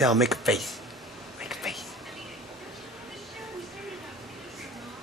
Tell him, make a face. Make a face.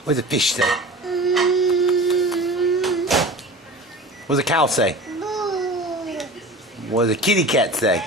What does a fish say? What does a cow say? What does a kitty cat say?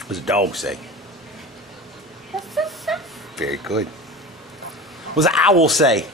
What does a dog say? Very good. What does an owl say?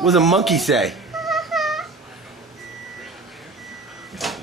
What does a monkey say?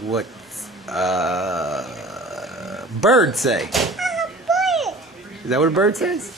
What bird say? Is that what a bird says?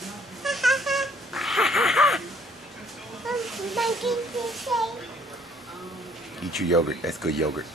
Eat your yogurt. That's good yogurt.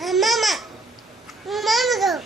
Mama. Mama go.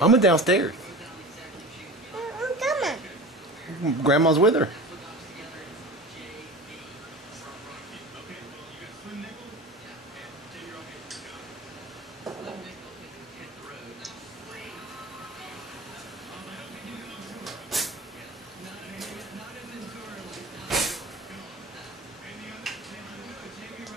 Mama downstairs. Grandma's with her.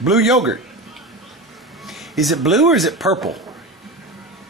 Blue yogurt. Is it blue or is it purple?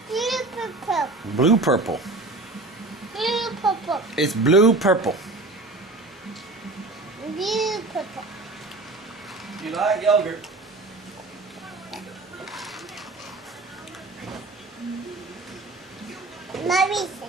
Blue purple. Blue purple. Blue purple. It's blue purple. Blue purple. You like yogurt? Marisa.